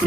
के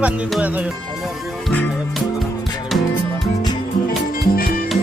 भन्ने गयो त यो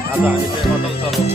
आज हामी चाहिँ अटल सर्भर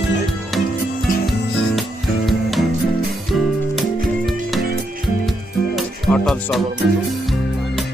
अटल सर्भरमा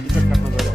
टिकट काट्न गयो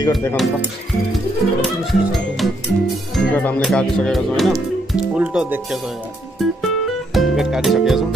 टिकट देखाउनु त टिकट हामीले काटिसकेका छौँ होइन उल्टो देखिएको छ यहाँ टिकट काटिसकेका छौँ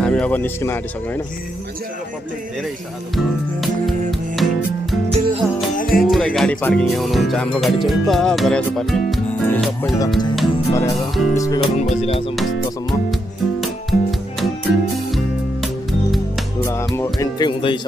हामी अब निस्किन आँटिसक्यौँ होइन मान्छेको पब्लिक धेरै छ आज पुरै गाडी पार्किङ यहाँ हुनुहुन्छ हाम्रो गाडी चाहिँ उता गरेको छ पार्किङ अनि सबै त गरेको छ स्पिकर पनि बसिरहेको छ मस्तसम्म ल हाम्रो एन्ट्री हुँदैछ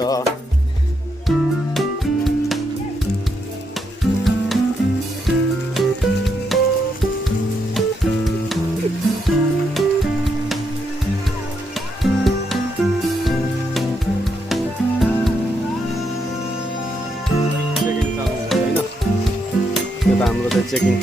हाम्रो चाहिँ चेकिङ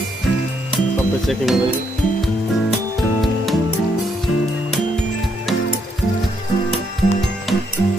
सबै चेकिङ हुँदैन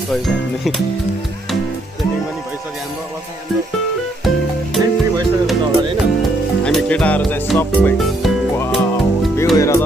कोही बात नै चेकिङ पनि भइसक्यो हाम्रो अब चाहिँ हाम्रो एन्ट्री भइसकेको छ अगाडि होइन हामी केटाहरू चाहिँ सबै भ्यू हेर त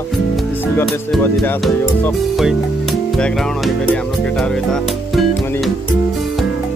स्पिकर त्यस्तै बजिरहेको छ यो सबै ब्याकग्राउन्ड अनि फेरि हाम्रो केटाहरू यता अनि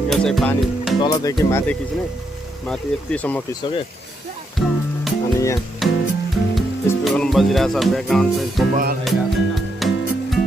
यो चाहिँ पानी तलदेखि माथि खिच्ने माथि यतिसम्म खिच्सक्यो अनि यहाँ स्पिकर पनि बजिरहेछ ब्याकग्राउन्ड चाहिँ बबाल आइरहेको छैन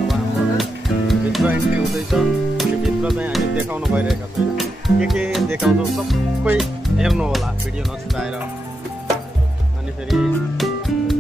अब हाम्रो भित्र एन्ट्री हुँदैछ अनि भित्र चाहिँ हामी देखाउनु गइरहेका छैन के देखाउँछौँ सबै हेर्नु होला भिडियो नछुटाएर अनि फेरि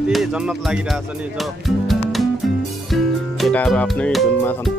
त्यही जन्नत लागिरहेछ नि जो केटाहरू आफ्नै धुनमा छन्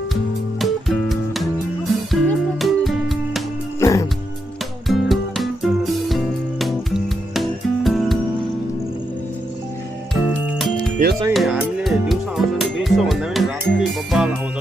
यो चाहिँ हामीले दिउँसो आउँछ नि दिउँसो भन्दा पनि राति बब्बाल आउँछ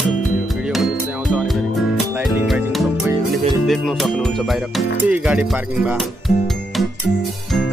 भिडियो पनि त्यस्तै आउँछ अनि फेरि लाइटिङ वाइटिङ सबै अनि फेरि देख्न सक्नुहुन्छ बाहिर कति गाडी पार्किङ भएको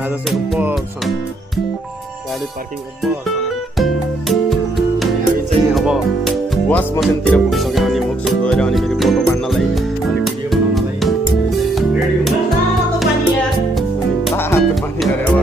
आज चाहिँ उब्बर छ गाडी पार्किङ उब्बर छ हामी चाहिँ अब वास मसिनतिर पुगिसक्यौँ अनि मुखसुख गएर अनि फेरि फोटो बाँड्नलाई अनि भिडियो बनाउनलाई रेडी हुन्छ अनि तातो पानी अरे अब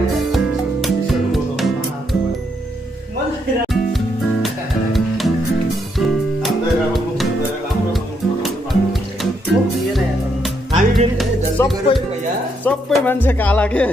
सबै मान्छे काला के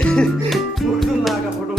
फोटो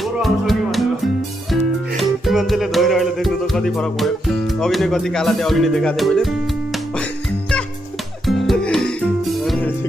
गोरो आउँछ कि भनेर त्यो मान्छेले धोएर अहिले देख्नु त कति फरक भयो अघि नै कति काला थियो अघि नै देखाएको थिएँ मैले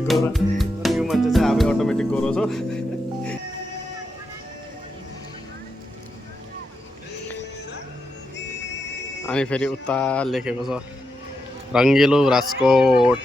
गोरा अनि यो मान्छे चाहिँ आफै अटोमेटिक गोरो छ अनि फेरि उता लेखेको छ रङ्गिलो राजकोट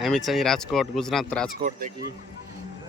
हामी चाहिँ राजकोट गुजरात राजकोटदेखि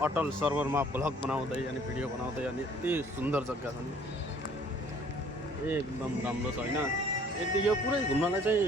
अटल सर्भरमा भ्लग बनाउँदै अनि भिडियो बनाउँदै अनि यति सुन्दर जग्गा छ नि एकदम राम्रो छ होइन यति यो पुरै घुम्नलाई चाहिँ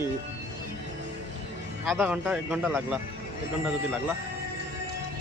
आधा घन्टा 1 घन्टा लाग्ला 1 घन्टा जति लाग्ला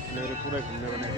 अनि पुरै घुम्ने भने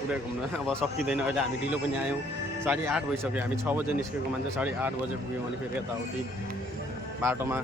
पुरै घुम्न अब सकिँदैन अहिले हामी ढिलो पनि आयौँ 8:30 भइसक्यो हामी 6 बजे निस्केको मान्छे 8:30 बजे पुग्यौँ अनि फेरि यताउति बाटोमा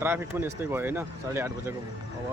ट्राफिक पनि यस्तै भयो होइन 8:30 बजेको अब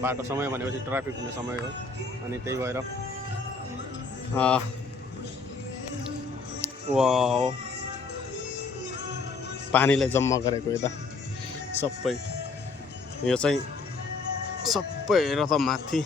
बाटो समय भनेपछि ट्राफिक हुने समय हो अनि त्यही भएर वाउ पानीले जम्मा गरेको यता सबै यो चाहिँ सबै हेर त माथि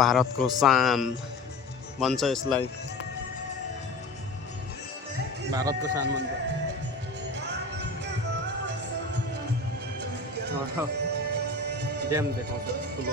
भारतको शान भन्छ यसलाई भारतको सान भन्छ। ड्याम देखाउँछ ठुलो,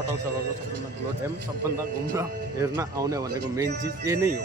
अटल सरोवरको सबभन्दा ठुलो ड्याम। सबभन्दा घुम्न हेर्न आउने भनेको मेन चिज ए नै हो।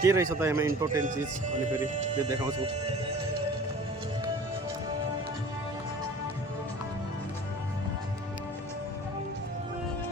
के रहेछ त यसमा इम्पोर्टेन्ट चिज अनि फेरि त्यो देखाउँछु।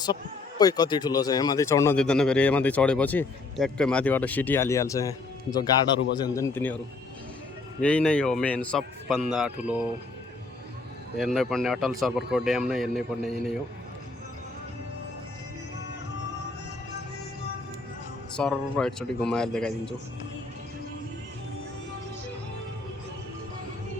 सबै कति ठुलो छ, यहाँ माथि चढ्न दिँदैन। फेरि यहाँ माथि चढेपछि ट्याक्कै माथिबाट सिटी हालिहाल्छ। यहाँ जो गार्डहरू बसे हुन्छ नि तिनीहरू। यही नै हो मेन सबभन्दा ठुलो हेर्नै पर्ने अटल सरोवरको ड्याम नै हेर्नै पर्ने यही नै हो। सर एकचोटि घुमाएर देखाइदिन्छु।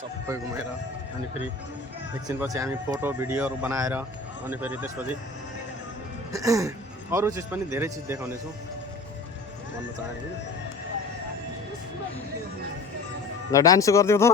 सबै घुमाएर अनि फेरि एकछिनपछि हामी फोटो भिडियोहरू बनाएर अनि फेरि त्यसपछि अरू चिज पनि धेरै चिज देखाउनेछु भन्न चाहेको। ल डान्स गरिदिउ त।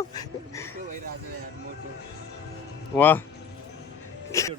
वाह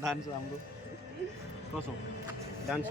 डान्स राम्रो कसो डान्स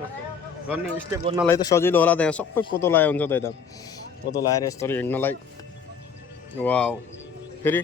गर्ने स्टेप गर्नलाई त सजिलो होला। त्यहाँ सबै पोतो लगाएको हुन्छ त यता, पोतो लगाएर यस्तरी हिँड्नलाई। वाह फेरि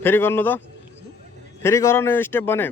फेरि गर्नु त, फेरि गर न स्टेप भने।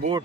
बुट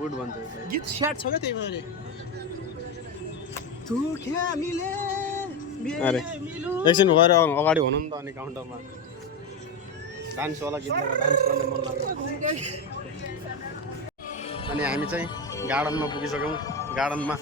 बुट भन्छ गीत स्याट छ क्या त्यही भएर। अरे एकछिन गएर अगाडि हुनु नि त। अनि काउन्टरमा डान्सवाला गीत लगाएर डान्स गर्ने मन लाग्यो। अनि हामी चाहिँ गार्डनमा पुगिसक्यौँ। गार्डनमा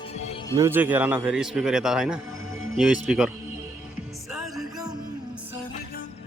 म्युजिक हेर न, फेरि स्पिकर यता छैन, यो स्पिकर।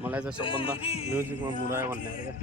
मलाई चाहिँ सबभन्दा म्युजिकमा बुझायो भन्ने क्या,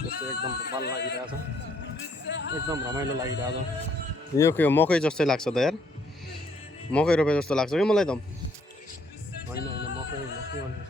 त्यस्तो एकदम बल लागिरहेछ, एकदम रमाइलो लागिरहेछ। यो के हो, मकै जस्तै लाग्छ त यार, मकै रोपे जस्तो लाग्छ कि मलाई त। होइन होइन मकै होइन, के भन्नु।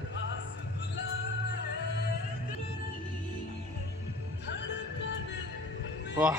वाह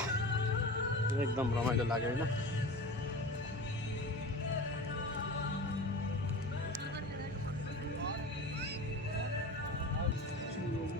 एकदम रमाइलो लाग्यो होइन।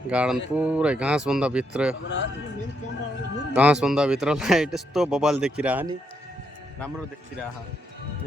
गार्डन पुरै घाँसभन्दा भित्र लाइट यस्तो बबाल देखिरह नि, राम्रो देखिरह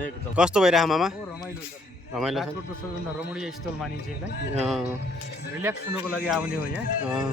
एकदम। कस्तो भइरह मामा? रमाइलो छ, रमाइलो छ। राजकोटको सबैभन्दा रमणीय स्थल मानिन्छ यसलाई। रिल्याक्स हुनुको लागि आउने हो यहाँ।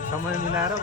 समय मिलाएर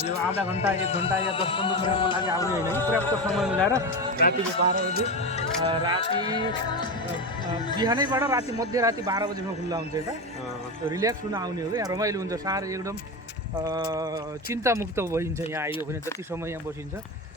यो आधा घन्टा 1 घन्टा या 10-15 मिनटको लागि आउने होइन कि, पर्याप्त समय मिलाएर रातिको 12 बजे, राति बिहानैबाट राति मध्यराति 12 बजीसम्म खुल्ला हुन्छ यता। रिल्याक्स हुन आउने हो कि, यहाँ रमाइलो हुन्छ। साह्रै एकदम चिन्तामुक्त भइन्छ यहाँ आइयो भने। जति समय यहाँ बसिन्छ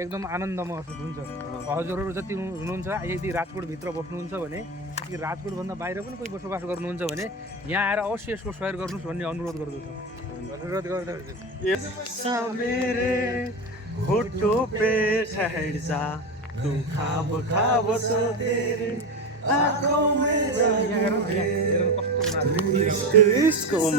एकदम आनन्द महसुस हुन्छ। हजुरहरू जति हुनुहुन्छ, यदि राजकोटभित्र बस्नुहुन्छ भने, कि राजकोटभन्दा बाहिर पनि कोही बसोबास गर्नुहुन्छ भने यहाँ आएर अवश्य यसको सहयोग गर्नुहोस् भन्ने अनुरोध गर्दछु। अनुरोध गर्दा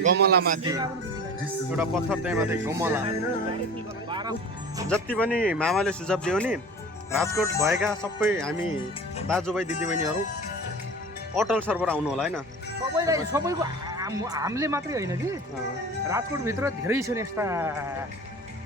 गमला माथि एउटा पत्थर त्यही माथि गमला। जति पनि मामाले सुझाव दियो नि, राजकोट भएका सबै हामी दाजुभाइ दिदीबहिनीहरू अटल सरोवर आउनु होला होइन। सबैको हामीले मात्रै होइन कि, राजकोटभित्र धेरै छन् यस्ता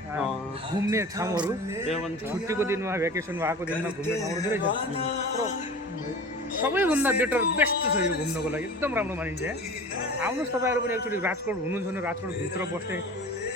घुम्ने ठाउँहरू। छुट्टीको दिनमा, भ्याकेसन भएको दिनमा घुम्ने ठाउँहरू धेरै छ। सबैभन्दा बेटर बेस्ट छ यो घुम्नको लागि, एकदम राम्रो मानिन्छ यहाँ। आउनुहोस् तपाईँहरू पनि एकचोटि। राजकोट हुनुहुन्छ भने राजकोटभित्र बस्ने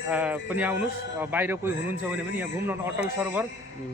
पनि आउनुहोस्, बाहिर कोही हुनुहुन्छ भने पनि यहाँ घुम्न। अटल सरोवर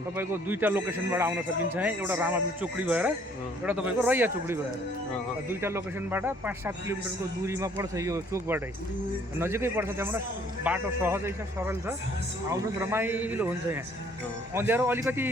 तपाईँको 2टा लोकेसनबाट आउन सकिन्छ है। एउटा रामापीर चोकडी भएर, एउटा तपाईँको रैया चोकडी भएर। 2टा लोकेसनबाट 5-7 किलोमिटरको दूरीमा पर्छ यो चोकबाटै, नजिकै पर्छ। त्यहाँबाट बाटो सहजै छ, सरल छ। आउनुहोस्, रमाइलो हुन्छ यहाँ। अँध्यारो अलिकति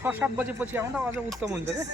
6-7 बजेपछि आउँदा अझ उत्तम हुन्छ क्या,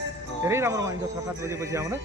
धेरै राम्रो मानिन्छ। 6-7 बजेपछि आउँदा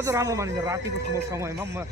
अझ राम्रो मानिन्छ। रातिको समयमा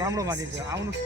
राम्रो मानिन्छ, आउनुहोस्।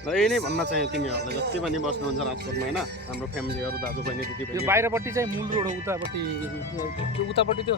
यही नै भन्न चाह्यो तिमीहरूलाई, जति पनि बस्नुहुन्छ राजकोटमा होइन, हाम्रो फ्यामिलीहरू, दाजुबहिनी, दिदीबहिनी। यो बाहिरपट्टि चाहिँ मूल रोड हो, उतापट्टि त्यो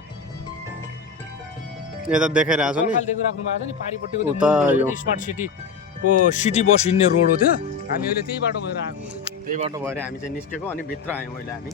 यता देखाइरहेको छ नि, देखिराख्नु भएको छ नि, पारिपट्टिको त्यो स्मार्ट सिटीको सिटी बस हिँड्ने रोड हो त्यो। हामी अहिले त्यही बाटो भएर आएको, त्यही बाटो भएर हामी चाहिँ निस्केको। अनि भित्र आयौँ अहिले हामी।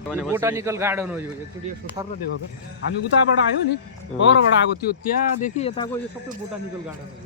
बोटानिकल गार्डन हो यो। एकचोटि यसो सर देखाउ त। हामी उताबाट आयो नि, परबाट आएको त्यो, त्यहाँदेखि यताको यो सबै बोटानिकल गार्डन हो।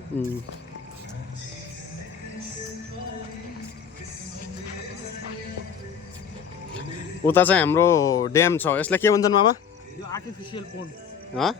उता चाहिँ हाम्रो ड्याम छ, यसलाई के भन्छन् मामा? यो आर्टिफिसियल पोन्ड, हँ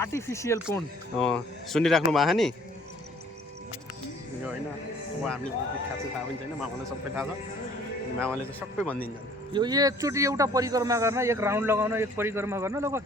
आर्टिफिसियल पोन्ड। सुनिराख्नु भएको नि यो होइन। अब हामीले खास थाहा पनि छैन, मामालाई सबै थाहा छ। अनि मामाले चाहिँ सबै भनिदिन्छ। यो एकचोटि एउटा परिक्रमा गर्न, एक राउन्ड लगाउन, एक परिक्रमा गर्न लगभग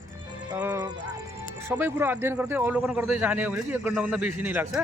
सबै कुरा अध्ययन गर्दै अवलोकन गर्दै जाने हो भने चाहिँ 1 घन्टाभन्दा बेसी नै लाग्छ।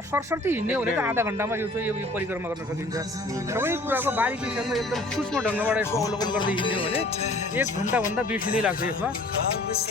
सरसर्ती हिँड्ने हो भने त आधा घन्टामा यो चाहिँ यो परिक्रमा गर्न सकिन्छ। सबै कुराको बारिकीसँग एकदम सूक्ष्म ढङ्गबाट यसको अवलोकन गर्दै हिँड्ने हो भने 1 घन्टाभन्दा बेसी नै लाग्छ यसमा।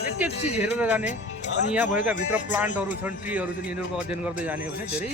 एक एक चिज हेरेर जाने, अनि यहाँ भएका भित्र प्लान्टहरू छन्, ट्रीहरू छन्, यिनीहरूको अध्ययन गर्दै जाने हो भने धेरै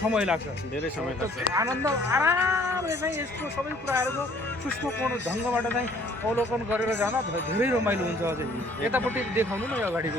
समय लाग्छ। धेरै समय लाग्छ। आनन्द आरामले चाहिँ यसको सबै कुराहरूको सूक्ष्मपूर्ण ढङ्गबाट चाहिँ अवलोकन गरेर जाँदा धेरै रमाइलो हुन्छ। अझै यतापट्टि देखाउनु न यो अगाडिको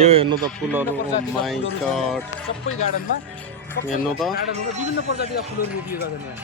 यो हेर्नु त फुलहरू, माइ गॉड सबै गार्डनमा हेर्नु त गार्डनहरू विभिन्न प्रजातिका फुलहरू रोपिएका छन् यहाँ।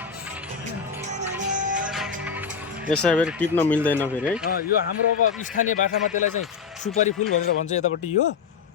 यसलाई फेरि टिप्न मिल्दैन फेरि है। यो हाम्रो अब स्थानीय भाषामा त्यसलाई चाहिँ सुपारी फुल भनेर भन्छ यतापट्टि। यो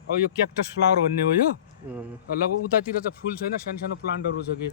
अब यो क्याक्टस फ्लावर भन्ने हो। यो लगभग उतातिर चाहिँ फुल छैन, सानो सानो प्लान्टहरू छ कि।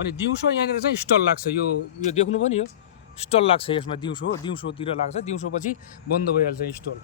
अनि दिउँसो यहाँनिर चाहिँ स्टल लाग्छ। यो देख्नु पनि यो स्टल लाग्छ यसमा। दिउँसोतिर लाग्छ, दिउँसोपछि बन्द भइहाल्छ स्टल।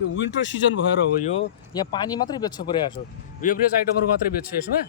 त्यो विन्टर सिजन भएर हो यो। यहाँ पानी मात्रै बेच्छ प्रयास हो, बेभरेज आइटमहरू मात्रै बेच्छ यसमा।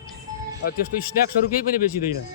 त्यस्तो स्न्याक्सहरू केही पनि बेचिँदैन।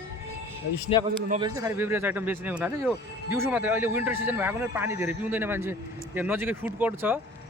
स्न्याक्सहरू नबेच्दै खालि बेभरेज आइटम बेच्ने हुनाले यो दिउँसो मात्रै। अहिले विन्टर सिजन भएको नै पानी धेरै पिउँदैन मान्छे। यहाँ नजिकै फुड कोर्ट छ,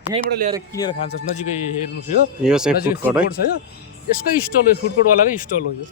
यहीँबाट ल्याएर किनेर खान्छ। नजिकै हेर्नुहोस् यो नजिकै फुड कोर्ट छ। यो यसकै स्टल हो, फुड कोर्टवालाकै स्टल हो यो।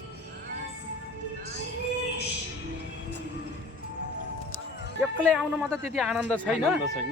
एक्लै आउनमा त त्यति आनन्द छैन।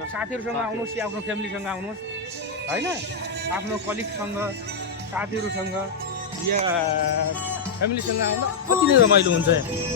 साथीहरूसँग आउनुहोस् या आफ्नो फ्यामिलीसँग आउनुहोस् होइन, आफ्नो कलिगसँग, साथीहरूसँग या फ्यामिलीसँग आउँदा कति नै रमाइलो हुन्छ।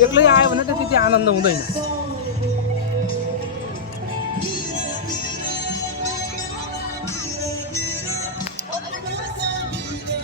एक्लै आयो भने त त्यति आनन्द हुँदैन।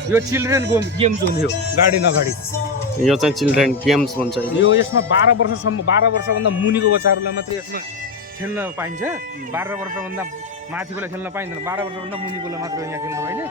यो चिल्ड्रेन गेम जोन हो गार्डन अगाडि। यो चाहिँ चिल्ड्रेन गेम्स भन्छ। यो यसमा 12 वर्षसम्म, 12 वर्षभन्दा मुनिको बच्चाहरूलाई मात्रै यसमा खेल्न पाइन्छ। 12 वर्षभन्दा माथिकोलाई खेल्न पाइँदैन। 12 वर्षभन्दा मुनिकोलाई मात्रै यहाँ खेल्न पाइने।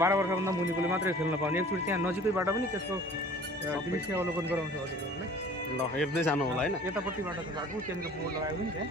12 वर्षभन्दा मुनिकोले मात्रै खेल्न पाउने। एकचोटि त्यहाँ नजिकैबाट पनि त्यसको दृश्य अवलोकन गराउँछ हजुरहरूले। ल हेर्दै जानु होला होइन। यतापट्टिबाट त बाटो त्यहाँनिर बोर्ड लगाएको नि त्यहाँ।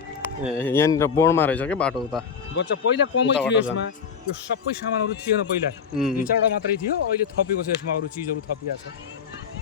यहाँनिर बोर्डमा रहेछ क्या बाटो उता। बच्चा पहिला कमै थियो यसमा। यो सबै सामानहरू थिएन पहिला, 3-4वटा मात्रै थियो। अहिले थपेको छ यसमा, अरू चिजहरू थपिएको छ।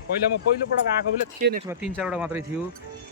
पहिलामा पहिलोपटक आएको बेला थिएन यसमा, 3-4वटा मात्रै थियो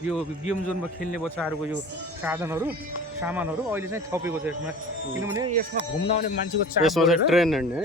यो गेम जोनमा खेल्ने बच्चाहरूको यो सामानहरू। अहिले चाहिँ थपेको छ यसमा, किनभने यसमा घुम्न आउने मान्छेको चाप यसमा ट्रेन है।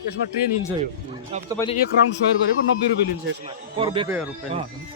यसमा ट्रेन हिँड्छ यो। अब तपाईँले 1 राउन्ड सयर गरेको 90 रुपियाँ लिन्छ यसमा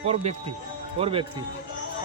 पर व्यक्ति।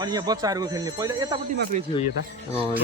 अनि यहाँ बच्चाहरूको खेल्ने पहिला यतापट्टि मात्रै थियो। यता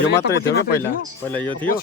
यो मात्रै थियो क्या पहिला यो थियो,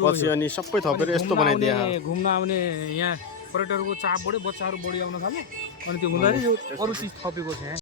पछि अनि सबै थपेर यस्तो बनाइदिए। घुम्न आउने यहाँ पर्यटकहरूको चाप बढ्यो, बच्चाहरू बढी आउन थाल्यो, अनि त्यो हुँदाखेरि यो अरू चिज थपेको छ यहाँ।